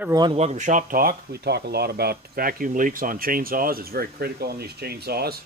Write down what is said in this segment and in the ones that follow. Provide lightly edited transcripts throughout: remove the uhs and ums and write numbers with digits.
Everyone, welcome to Shop Talk. We talk a lot about vacuum leaks on chainsaws. It's very critical on these chainsaws.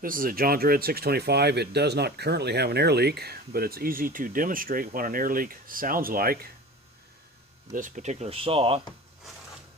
This is a John Deere 625. It does not currently have an air leak, but it's easy to demonstrate what an air leak sounds like. This particular saw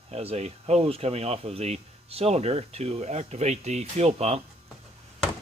has a hose coming off of the cylinder to activate the fuel pump.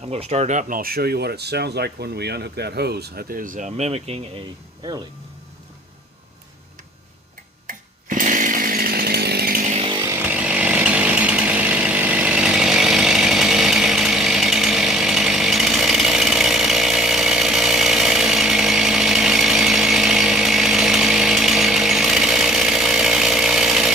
I'm going to start it up and I'll show you what it sounds like when we unhook that hose. That is mimicking an air leak.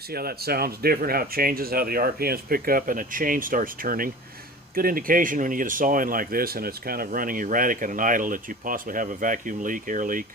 See how that sounds different, how it changes, how the RPMs pick up and the chain starts turning. Good indication when you get a saw in like this and it's kind of running erratic at an idle that you possibly have a vacuum leak, air leak.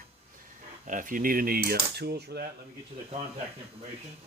If you need any tools for that, let me get you the contact information.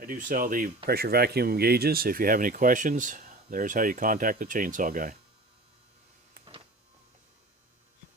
I do sell the pressure vacuum gauges. If you have any questions, there's how you contact the chainsaw guy.